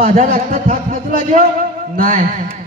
બાધા રાખતા થાક નથી લાગ્યો? ના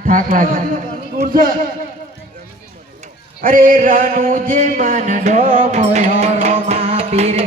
થાક લાગ્યો. દૂર છે. અરે રનુ જે મન ડો મોયો રોમા પીર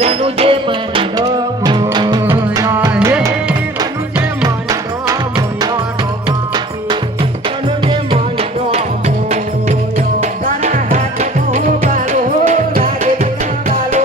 રનુ જે મન ડો મોયો હે રનુ જે મન ડો મોયો રોમા પીર રનુ જે મન ડો મોયો તારા હાથ નો બાલો લાગે મને બાલો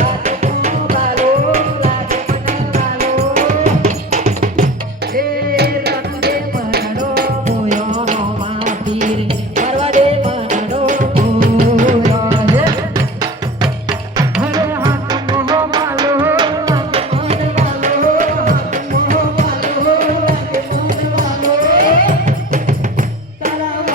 હાથ નો બાલો લાગે મને બાલો હે રનુ જે મન ડો મોયો રોમા પીર પરવા દે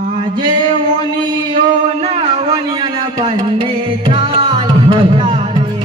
આજે ઓનિયો ના વનિયાના બંને ચાલ રે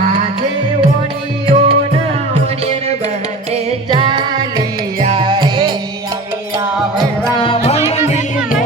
આજે ઓનિયો ના વનિયાના બંને ચાલિયા રે આવી રામની મો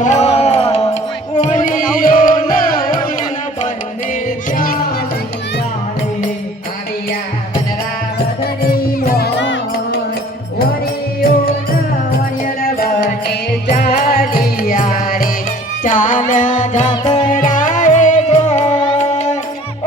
ઓનિયો ના વનિયાના બંને ચાલિયા રે આવી રામની મો ઓનિયો ના વનિયાના બંને ચાલિયા રે ચાલ જાતરાએ ગો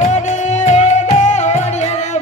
ઓડિયા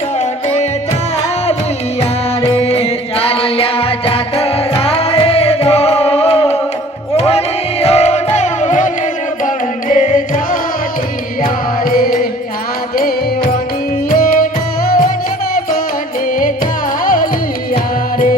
બને ચાલિયા રે ચાલિયા જાતરાએ ગો ઓડિયા બને ચાલિયા રે આજે ઓડિયા બને ચાલિયા રે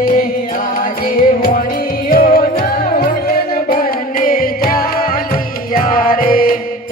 આજે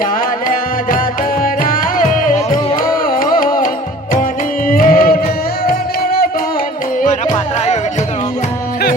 ચાલ્યા જાતરાએ ગો મારા પાત્રા આવ્યો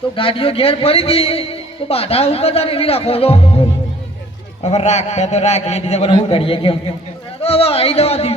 તો ગાડીઓ ઘેર પડી ગઈ તો બાધા ઉકતા એવી રાખો છો? હવે રાખે તો રાખ એ દીધે પણ શું કરીએ કેમ તો હવે આવી જવા દઉં.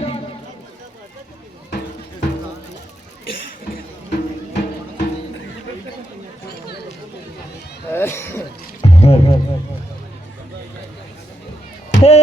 હે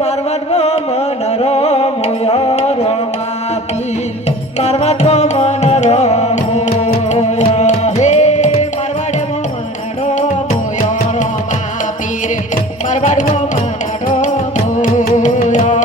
મારવાડમાં મન રમોયો રમા પીર મારવાડમાં મન રમોયો હે મારવાડમાં મન રમોયો રમા પીર મારવાડમાં મન રમોયો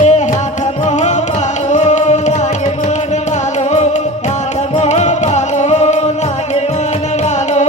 એ હાથમાં બાલો લાગે મન વાલો હાથમાં બાલો લાગે મન વાલો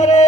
અરે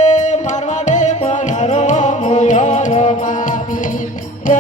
મારવાડે મન રમોયો રમા પીર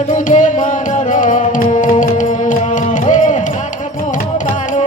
રનુ જે મન રમોયો હે હાથમાં બાલો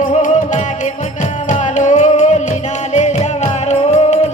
લાગે મન વાલો લીના લે જવારો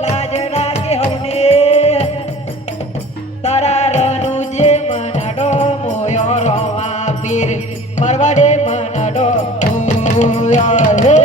લાજ રાખે હવને તારા રનુ જે મન રમોયો રમા પીર મારવાડે મન રમોયો હે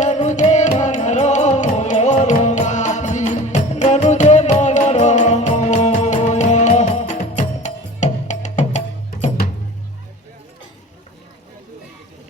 રનુ જે મન રમોયો રમા પીર રનુ જે મન રમોયો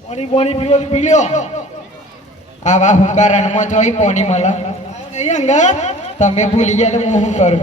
પાણી પાણી પીવો તો પી લ્યો. આવા હુંકા રણમાં જોઈ પોણી મળે નહીં અંગા તમે ભૂલી ગયા તો હું શું કરું?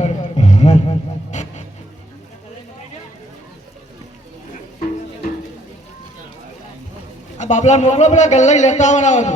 આ બાપલા મોકલો પેલા ગલ્લા લેતા આવવાના હતો.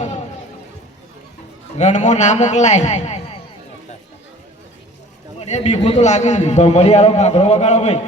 રણમાં ના મોકલાય. એ બીકો તો લાગે ને. તો મળી આરો કાકરો વગાડો ભાઈ.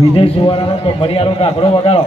વિજય સુવારાનો તો મળી આરો કાકરો વગાડો.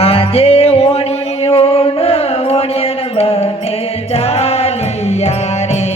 આજે ઓણીઓ ન ઓણિયન બને ચાલિયા રે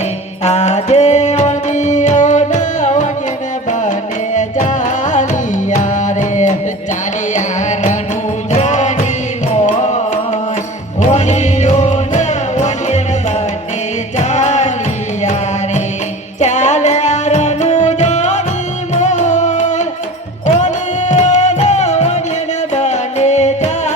આજે ઓણીઓ ન ઓણિયન બને ચાલિયા રે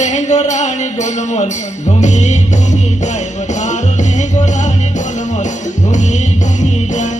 લહેંગો રાણી ગોલમોલ ઘૂમી ઘૂમી જાય તારો લહેંગો રાણી ગોલમોલ ઘૂમી ઘૂમી જાય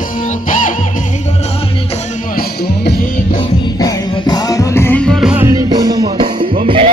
લહેંગો રાણી ગોલમોલ ઘૂમી ઘૂમી જાય તારો લહેંગો રાણી ગોલમોલ ઘૂમી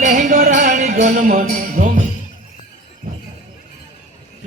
લહેંગો રાણી ગોલમોલ ઘૂમી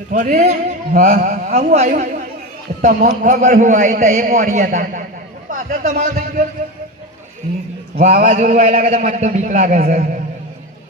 થોડી હા આવું આવ્યું તમને ખબર હું આવી તા એ મોરી હતા પાછળ તમારે થઈ ગયો વાવાઝોડું આવી લાગે તો મને તો બીક લાગે છે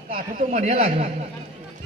કાઠું તો મને લાગે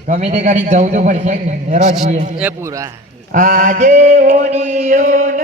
ગમે તે કરી જવું તો પડશે હેરો છીએ એ પૂરા આજે ઓનિયો ન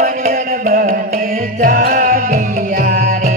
ઓનિયન બને ચાલિયા રે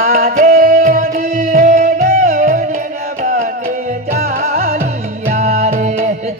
આજે ઓનિયો ન ઓનિયન બને ચાલિયા રે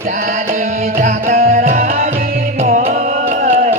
ચાલી જાતરાની મોય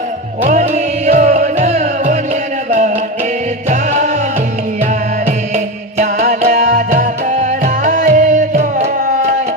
ઓનિયો ન ઓનિયન બને ચાલિયા રે ચાલ્યા જાતરાએ જોય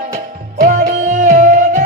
ઓનિયો ન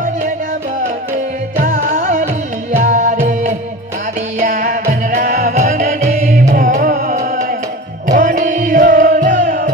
ઓનિયન બને ચાલિયા રે આવ્યા વનરાવનની મોય ઓનિયો ન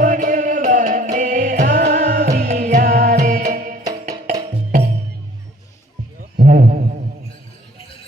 ઓનિયન બને આવ્યા રે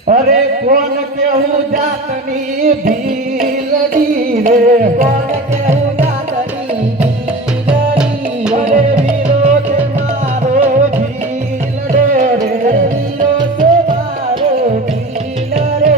અરે કોણ કેવું જાતની ભીલડી રે કોણ કેવું જાતની ભીલડી અરે વીરો છે મારો ભીલડો રે વીરો છે મારો ભીલ રે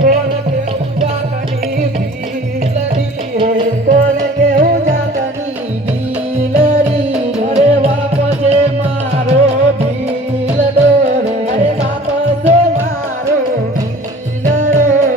કોણ કેવું જાતની ભીલડી રે કોણ કેવું જાતની ભીલડી અરે બાપ છે મારો ભીલડો રે અરે બાપ છે મારો ભીલ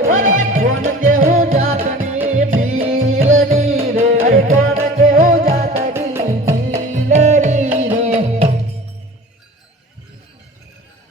રે કોણ કેવું જાતની ભીલડી રે અરે કોણ કેવું જાતની ભીલડી રે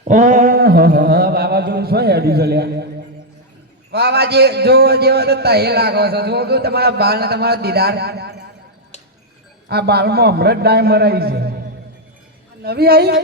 ઓહો બાબાજી શું હેડી ચલ્યા બાબાજી જો જેવો તો તહી લાગો છો જો કે તમારા બાલ ને તમારો દીદાર આ બાલમાં હમણાં જ ડાય મરાઈ છે નવી આવી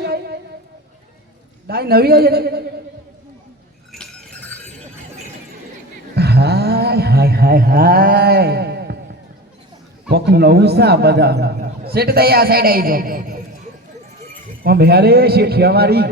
ડાય નવી આવી રે હાય હાય હાય હાય કોક નવું છે આ બધા સેટ તહી આ સાઈડ આવી જાઓ આમ હેરે શેઠિયા વાળી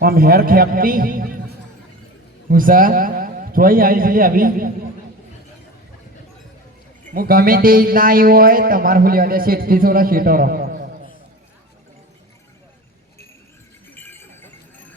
આમ હેર ખેપતી હુસા ચોઈ આવી છે આવી હું ગમે તે ના આવ્યો હોય તમારે હું લેવા દે સેટ થી થોડા શેટો રહો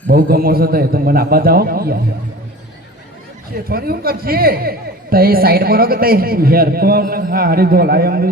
બહુ ગમો છો તો એ તો મને આપવા જાઓ શેઠવાની હું કરશે તહી સાઈડ માં રહો કે તહી હેર તો હા હારી ધોલાય એમ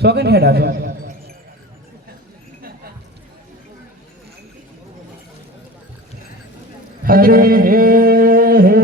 સોગન હેડા છો અરે હે હે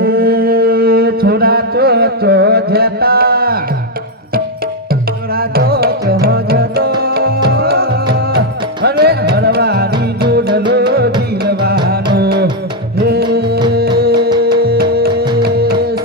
છોડા ચો ચો જતા છોડા ચો ચો જતો અરે હરવારી જોડલો જીલવાનો હે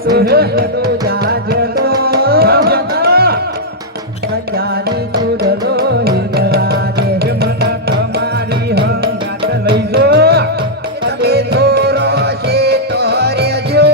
સુરતો જાજતો જતા કજારી જોડલો હિંગરાજે મન તમારી હંગાત લઈ જો તમે થોરો શેટો રેજો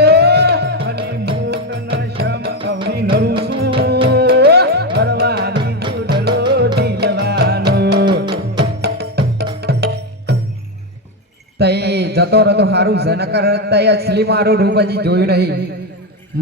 અને મૂકન શમ કવરી નરું છું હરવારી જોડલો જીલવાનો તઈ જતો રહો તો સારું છે નકર તઈ અસલી મારું રૂપ હજી જોયું નહીં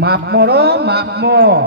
માપ મોડો માપમાં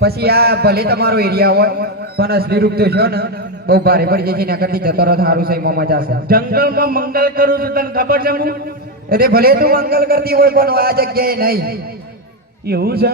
પછી આ ભલે તમારો એરિયા હોય પણ અસલી રૂપ તો છે ને બહુ ભારે પડી જાય છે એના કરતી જતો રહો તો સારું છે એમાં મજા છે જંગલમાં મંગલ કરું છું તને ખબર છે હું એટલે ભલે તું મંગલ કરતી હોય પણ આ જગ્યાએ નહીં એવું છે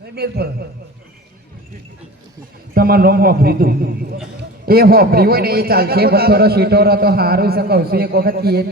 નહીં મેલ પર તમારું નામ વાપરી તું એ હોભરી હોય ને એ ચાલશે પણ થોડો શીટોરો તો સારું છે કહું છું એક વખત કીએ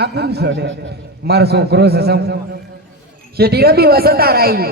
આ કોણ છે રે? મારો છોકરો છે સમ શેટીરા બી વસ તારાઈ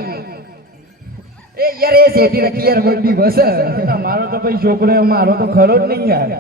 એ યાર એ શેટીરા ક્લિયર બી વસ તમારો તો ભાઈ છોકરો એવો, મારો તો ખરો જ નહીં યાર.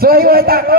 સોય હોય તાકો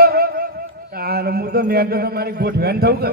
કારણ હું તો મેં તો તમારી ગોઠવેન થવું કે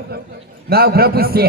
ના ઉભરા પૂછશે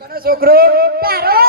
કોનો છોકરો તારો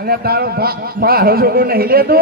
અને તારો મારો છોકરો નહીં લેતો.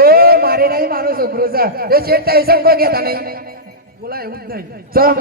એ મારે નહીં મારો છોકરો છે એ શેઠ તૈસમ કો કહેતા નહીં બોલા એવું જ નહીં. ચમ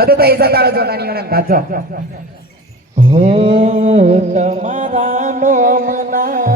અરે તૈસા તારો જોતાની મને ગાજો હો તમારા નોમના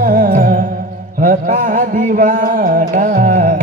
હતા દીવાના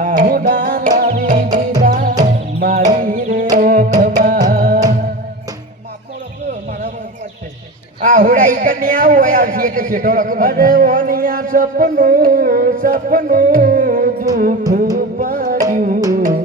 આહુડા લાવી દીધા મારી રે ઓખમાં. આ હોડા ઈ કને આવું હોય આ શેઠ શેઠો રખો અરે ઓનિયા સપનું જૂઠું પડ્યું.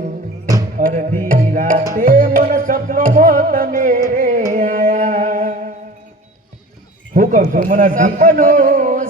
અડધી રાતે મને સપનોમાં તમે રે આયા. હું કહું છું મને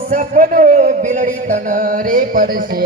સપનો બિલડી તન રે પડશે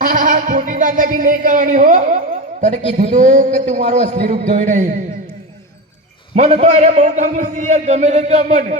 આ ખોટી દાદાગી નહીં કરવાની હો. તને કીધું તું કે તું મારું અસલી રૂપ જોઈ રહી મને તો અરે બહુ ગમું છે યાર, ગમે તે કહો મને.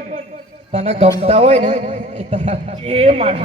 તને ગમતા હોય ને એ માણસ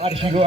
વાર્ષિકો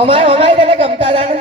અમાય અમાય તને ગમતા હતા ને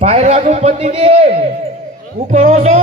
પાય લાગુ પતિ દે. હું કરો છો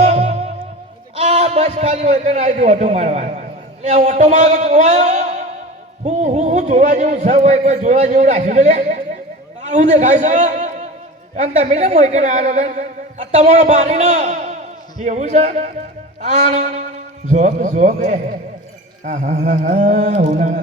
આ બસ ખાલી હોય કે આવી ઓટો મારવા. એટલે ઓટો માં હોય હું જોવા જેવું સર હોય કોઈ જોવા જેવું રાખ્યું છે લે. હું દેખાય છે એમ તમે ને મોય કે આ તમારો બારી ના એવું છે. જોક જોક એ હા હા હા હા હોના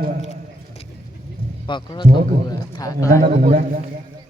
પકડો તો પૂરા થાક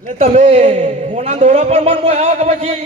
એટલે તમે હોના દોરા પર મન મોય આવો કે પછી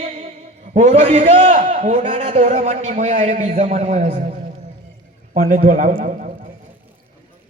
હોરો દીધા હોડાના દોરા મનની મોયા એટલે બીજા મન મોયા છે અને ધોલાવ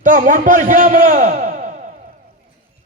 તો મન પર છે હમણાં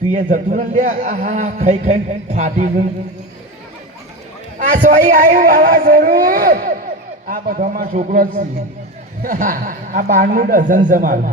તું એ જતું ને લે. આહા ખાઈ ખાઈ ફાટી ગયું. આ સોઈ આવ્યું વાવાઝોડું આ બધામાં છોકરો જ છે. આ બારનું ડઝન છે મારું.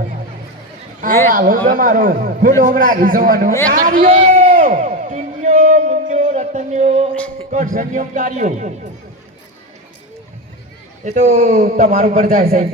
આ વાલો છે મારો. હું ડોંગરા ઘીસવાનું કાર્યો ચુન્યો મુન્યો રતન્યો કરસન્યો કાર્યો. એ તો તમારું પર જાય સાહેબ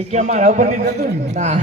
એ કે મારા ઉપરથી જતું ને. ના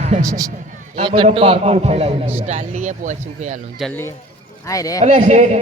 આ બધો પાર્કો ઉઠાઈ લાવી સ્ટારલીએ પહોંચ્યું કે આલું જલ્દી આય રે અલે શેઠ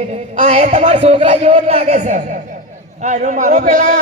આ એ તમારા છોકરા જેવો જ લાગે છે આ રો મારો પેલા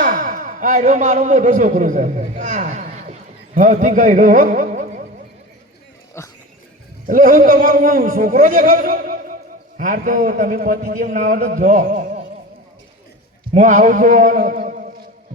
આ રો મારો મોટો છોકરો છે. હા હવથી ગયડો હો. એટલે હું તમારો છોકરો દેખાવ છું. હાર તો તમે પતિદેવ ના આવો તો જો હું આવું છું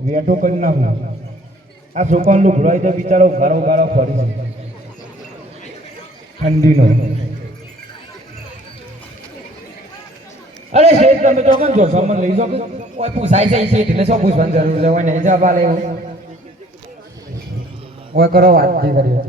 વેઠો કરી નાખું. આ છોકરાનું લુગડો તો બિચારો ઉઘાડો ઉઘાડો ફરી છે ઠંડીનો. અરે શેઠ તમે તો કોણ છો સામાન લઈ શકો. કોઈ પૂછાય છે ઈ એટલે શું પૂછવાની જરૂર છે હોય નહીં જવાબ આલે એવું ઓય કરો વાત જે કરી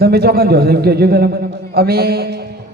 તમે ચોકન જોશો એમ કહેજો પેલા મને. અમે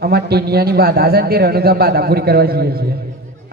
અમાર ટીનિયાની બાધા છે ને તે રણુજા બાધા પૂરી કરવા જઈએ છીએ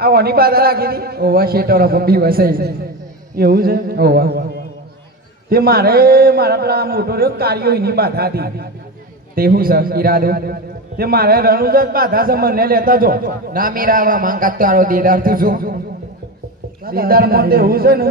આ ઓની બાધા રાખી હતી ઓવા શેટોરો બી વસાઈ છે એવું છે. ઓવા તે મારે મારા પેલા મોટો રહ્યો કાર્યો એની બાધા હતી. તે હું છે ઈરાદો તે મારે રણુજા જ બાધા છે મને લેતા જો. ના મીરાવા માંગા તારો દીદાર તું શું દીદાર માં એવું છે ને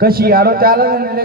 કે શિયાળો ચાલે ને એટલે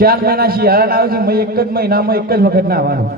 4 મહિના શિયાળા ના આવે છે. મેં એક જ મહિનામાં એક જ વખત નાવાનું.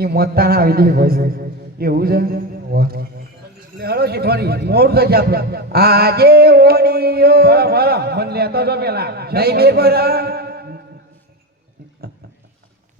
ઈ મોતા ના આવી હોય છે એવું છે. હળો શીખવાની મોડ થઈ જાય આપણે. આજે ઓણીયો બરાબર મને લેતો જો પેલા નહીં બે બરા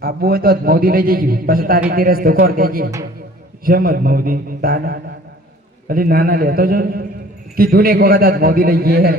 આબુ હોય તો જ મોદી લઈ જઈશું પછી તારી રીતે રસ્તો ખોર દેજે જેમ જ મોદી તાના હજી નાના લેતો જો. કીધું ને એક વખત જ મોદી લઈ ગયે હે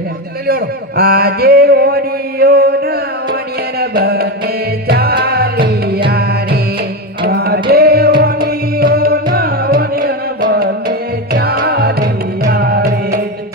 આજે ઓણીયો ના ઓણિયા બને ચાલિયા રે આજે ઓનિયો ના ઓનિયન બને ચાલિયા રે.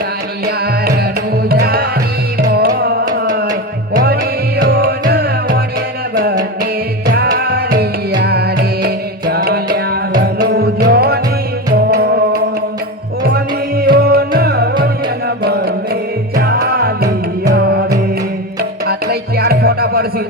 ચાલિયા રનું જાની મોય ઓણીયો ના ઓણિયા બને ચાલિયા રે ચાલ્યા રનું જોની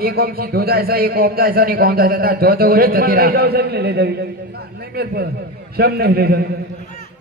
એક ઓમ સીધો જાય છે એક ઓમ જાય છે ને એક ઓમ જાય છે તાર જો જો ઓલી જતી લઈ રહે જાવ છે કે લઈ જાવી નહીં મેર પર શમ નહીં લઈ જાવ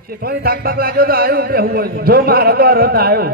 શેઠવાની થાક બાક લાગ્યો તો આવ્યો બેહું હોય તો. જો મારો તો રથ આવ્યો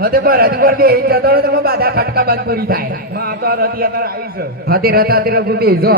હતે પર હતે પર બે જતો રહે તો બાધા ખટકા બંધ કરી થાય માં આ તો આ રથ યાત્રા આવી છે હતે રતા તે રઘુ બે જો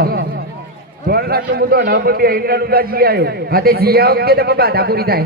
ધોર રાખતો હું તો ના પર બે ઈંડા નું જી આવ્યો હતે જીયા વખતે તમે બાધા પૂરી થાય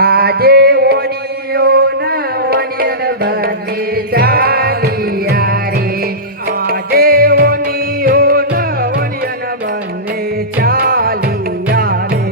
આજે ઓનીઓ ના ઓનિયન બને ચાલિયા રે આજે ઓનીઓ ના ઓનિયન બને ચાલિયા રે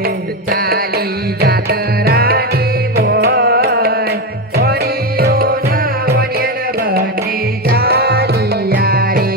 ચાલી જાતરાની મોય ઓનીઓ ના ઓનિયન બને ચાલિયા રે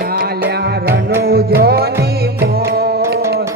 ચાલ્યા રનો જોની મોય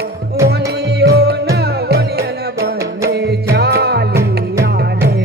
ઓનીઓ ના ઓનિયન બને ચાલિયા રે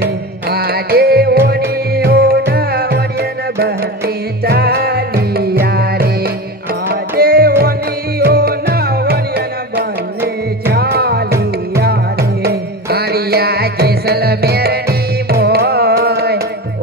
આજે ઓનીઓ ના ઓનિયન બને ચાલિયા રે આજે ઓનીઓ ના ઓનિયન બને ચાલિયા રે આરિયા જેસલમેરની મોય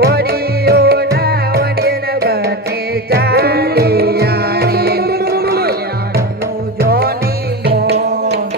ઓનીઓ ના ઓનિયન બને ચાલિયા રે આયારનું જોની મોય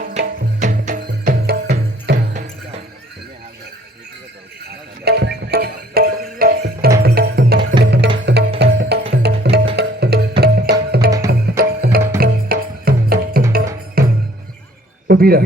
ઉભી રહે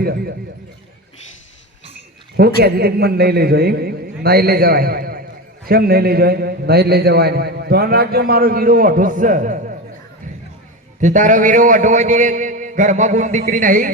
હું કે દીદી મને નહીં લઈ જાય નહીં લઈ જવાય કેમ નહીં લઈ જાય નહીં લઈ જવાય ધ્યાન રાખજો મારો વીરો ઓઢો છે તે તારો વીરો અઢો હોય તે ઘરમાં બૂન દીકરી નહીં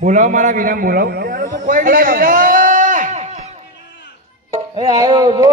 બોલાવો મારા વીરા બોલાવો તો કોઈ નહીં આવે. એ આવ્યો જો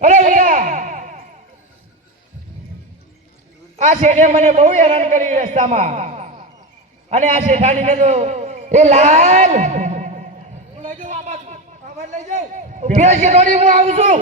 અરે વીરા આ શેઠે મને બહુ હેરાન કરી રસ્તામાં અને આ શેઠાણીને તો એ લાલ બે શેઠોડી હું આવું છું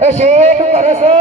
એ શેઠ કરે છે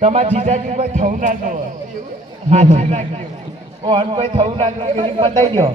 તમારા જીજાજી કોઈ થવું ના જોવે હાચી લાગજો ઓ હન કોઈ થવું ના જોવે પેલી બતાઈ દો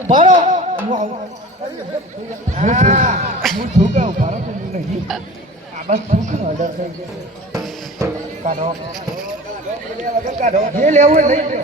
ઉભા રહો. હું આવું. હું છું કે ઉભા રહો તો હું નહીં આ બસ શું કરો ઓર્ડર થઈ ગયો કાઢો જે લેવું હોય લઈ લો.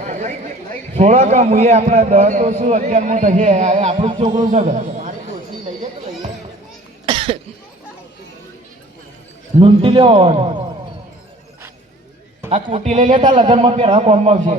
થોડો કે મુએ આપણા 10 તો શું 11 માં થશે આ આપણું જ છોકરું છે કે લૂંટી લેવો આ કુટી લઈ લેતા લગનમાં પહેરા કોમમાં આવશે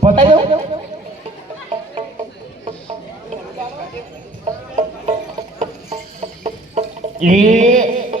પતાઈ દઉં એ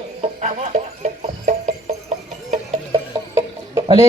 અલે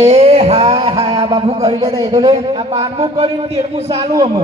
હા હા બાપુ કરી લેતા એ તો લે આ 12મું કર્યું 13મું ચાલુ અમે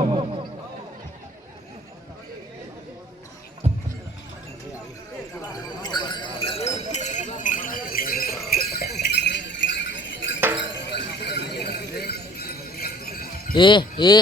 એ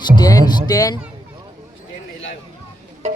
સ્ટેન્ડ સ્ટેન્ડ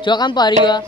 ચોકામ પાડ્યો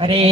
અરે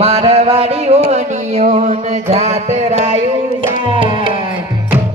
મારવાડીઓ નિયોન જાતરાયું જાય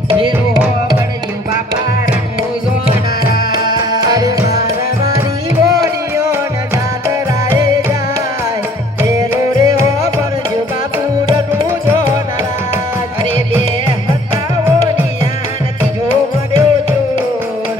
મેરો બળજુ બાપા રણુ જોનારા અરે મારવાડીઓ નિયોન જાતરાએ જાય મેરો રે હો બળજુ બાપુ રણુ જોનારા અરે બે હતાઓ નિયાન તીજો મળ્યો ચોર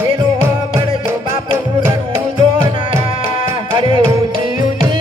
મેરો હો બળજુ બાપુ રણુ જોનારા અરે ઊંચી ઊંચી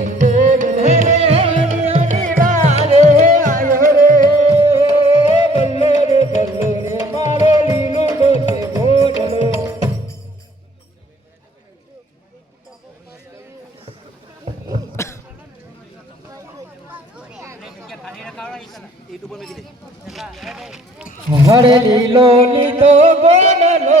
હરે લીલો લીધો ગોનલો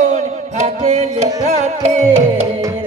હાથે લીધા તેર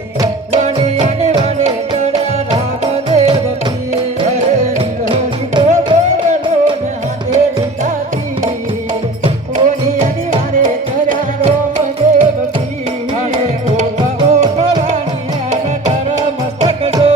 વને અને વને તડા રામદેવ પીર હરે લીલો લીધો ગોનલો હાથે લીધા તેર વને અને વને તડા રામદેવ પીર હરે ઓઠ ઓઠ રાણી અને તર મસ્તક જો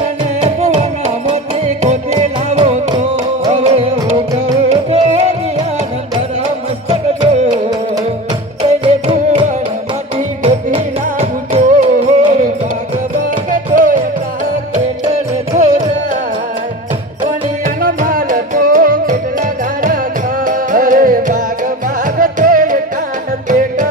તને ભુવન મોતે કોતે લાવો તો હવે ઓઠ ઓઠ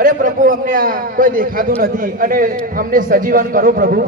અરે પ્રભુ અમને આ કોઈ દેખાતું નથી અને અમને સજીવન કરો પ્રભુ.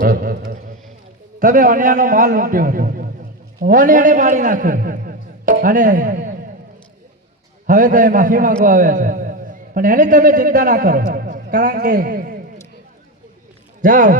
તમે અન્યાનો માલ લૂંટ્યો હતો વણ્યાને મારી નાખ્યો અને હવે તમે માફી માંગવા આવ્યા છે પણ એની તમે ચિંતા ના કરો કારણ કે જાઓ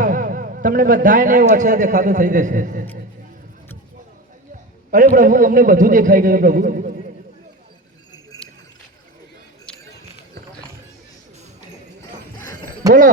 તમને બધાને એવું છે દેખાતું થઈ જશે. અરે પ્રભુ અમને બધું દેખાઈ ગયું પ્રભુ. બોલો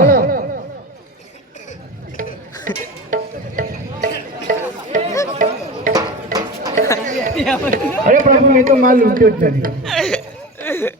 અરે પ્રભુ મેં તો માલ લૂંટ્યો જ નથી.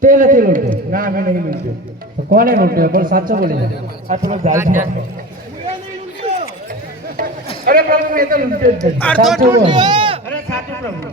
તે નથી લૂંટ્યો ના મેં નહીં લૂંટ્યો. તો કોને લૂંટ્યો પણ સાચો બોલી જા. આ થોડો જાલ છે. અરે પ્રભુ મેં તો લૂંટ્યો જ નથી. સાચું બોલ અરે સાચું પ્રભુ.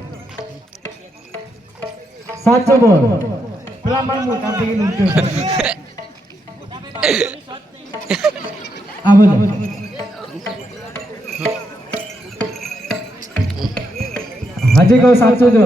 સાચું બોલ. પેલા મારા મોટા ભાઈ લૂંટ્યો છે. આ બધું હજી કહું સાચું જો.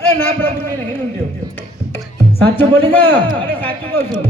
અરે ના પ્રભુ મેં નહીં લૂંટ્યો. સાચું બોલી જા. અરે સાચું કહું છું.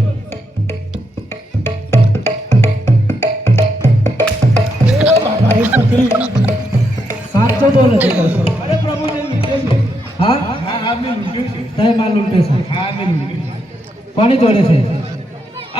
સાચું બોલ છે કહું છું. અરે પ્રભુ મેં લૂંટ્યો છે. હા હા હા મેં લૂંટ્યો છે. તય માલ લૂંટે છે. હા મેં લૂંટ્યો છે. કોની જોડે છે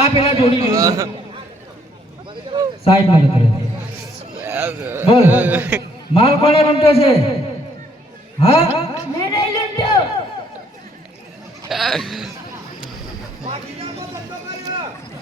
આ પેલા જોડી લીધું. સાઈડ માં કરે બોલ માલ કોને લૂંટે છે હા મેં નહીં લૂંટ્યો.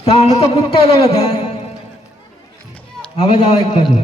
તાણ તો કૂદતો જ બધા હવે જાવ એક બાજુ.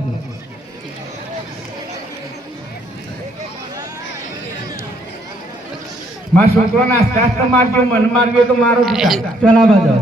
મારા છોકરાના શાસ્ત્ર મારજો મન મારજો તો મારો પિતા. પેલા બાજુ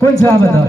કોણ છે આ બધા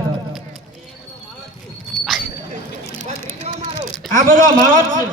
આ બધો મારો જ છે.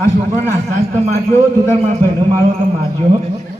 આ છોકરાના શાસ્ત્ર મારજો તું તાર મારા ભાઈનો મારો તો મારજો.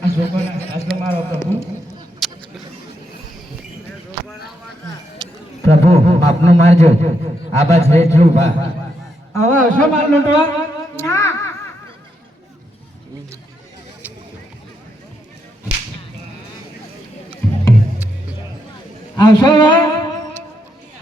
આ છોકરાના શાસ્ત્ર મારો પ્રભુ. પ્રભુ આપનો મારજો આ બાજ રે જો બા હવે હશો માર લૂંટવા ના. આવશો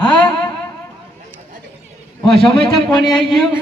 હા ઓ સમય છે કોની આવી ગયું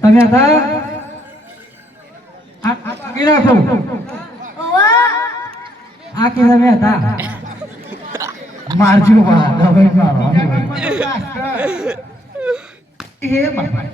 તમે હતા આ કેરા છો આ કે તમે હતા મારજો બા દવાઈ મારો એ બાપા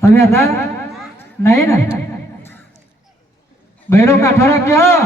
તમે હતા નહીં ને બૈરો કાઠો રાખ્યો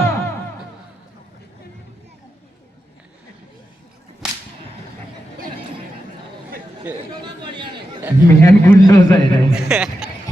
મેન ગુંડો છે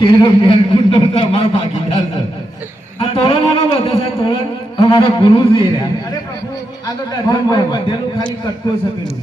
એનો મેન ગુંડો તો અમારો ભાગીદાર છે. આ તોરણ વાળો બધો છે તોરણ અમારો ગુરુ છે અરે પ્રભુ આ તો દર્શનભાઈ બધેલું ખાલી કટકો છે પેલું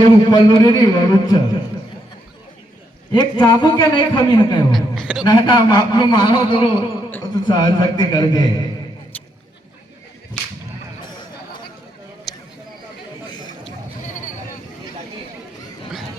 એ ઉપરનું રે વળું છે. એક ચાબુ કે નહીં ખમી હકાયો ના ના માપનો માનો થોડો તો સહન શક્તિ કરજે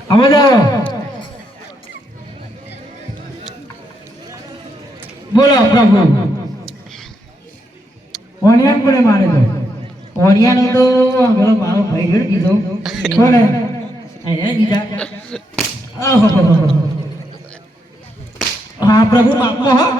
આવો જાઓ બોલો પ્રભુ ઓનિયન કોને મારે તો ઓરિયાનો તો પેલો મારો ભાઈ ગયો કીધો કોને અહીંયા દીધા હા પ્રભુ માપો હા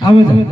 આવો જાઓ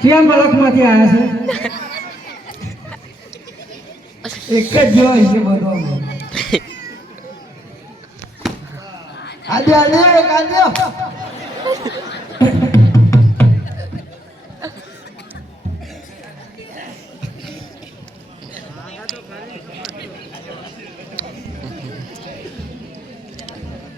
ક્યાં મલકમાંથી આવ્યા છે એક જ જો છે બધો આજે આજે આજે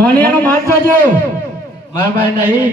ઓનિયાનો માલ સાજો મારા ભાઈ નહીં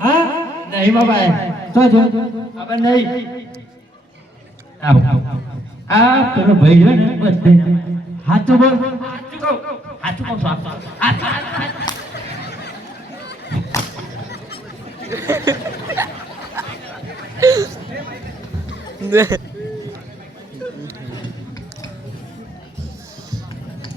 હા નહીં મારા ભાઈ તો જો ખબર નહીં આ પેલો ભાઈ છે ને બધે હાચું બોલ હાચું કહું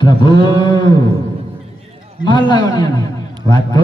પ્રભુ માલ લાવ ઓનિયાનો વાત તો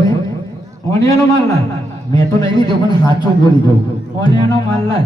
ઓનિયાનો માલ લાવ મેં તો નહીં લીધો પણ સાચું બોલી દઉં ઓનિયાનો માલ લાવ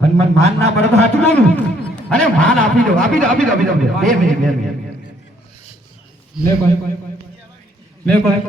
પણ મને માન ના પડે તો સાચું બોલું અરે માન આપી દો આપી દો આપી દો આપી દો 2 મિનિટ લે ભાઈ લે ભાઈ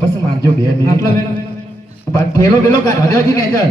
બસ મારજો 2 મિનિટ આટલા લે ઠેલો બેલો કાઢ હજી નહીં ચાલ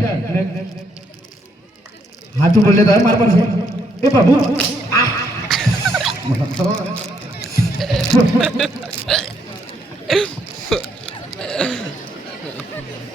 સાચું બોલે તો માર પર છે એ પ્રભુ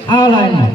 આ લાઈન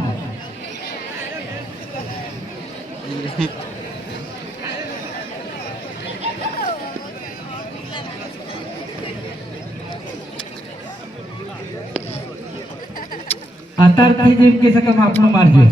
અત્યારથી જેમ કે છે કે આપણું મારજો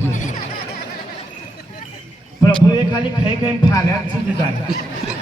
પ્રભુ એ ખાલી ખાઈ ખાઈને ફાલ્યા જ છે તારે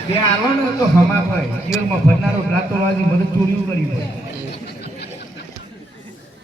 બે આલો ને તો હમા ભાઈ જીવનમાં ભરનારો રાતોવાજી બધું ચોરીઓ કરી હોય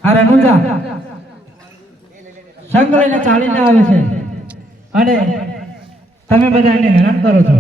આ રણુજા સંગ લઈને ચાલીને આવે છે અને તમે બધા એને હેરાન કરો છો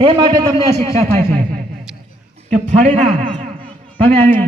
એ માટે તમને આ શિક્ષા થાય છે કે ફળીના તમે આવી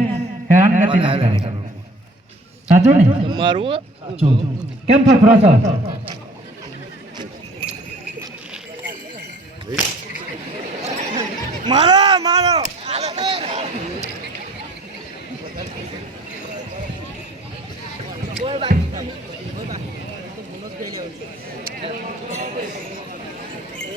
હેરાનગતિ ના કરો સાચું ને મારું કેમ ફફરો છો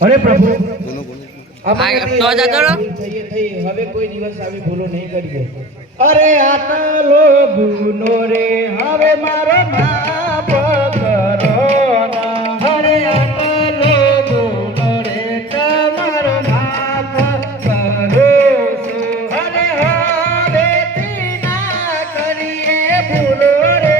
અરે પ્રભુ તો જતો રહો. હવે કોઈ દિવસ આવી ભૂલો નહીં કરીએ અરે આટલો ગુનો રે હવે મારો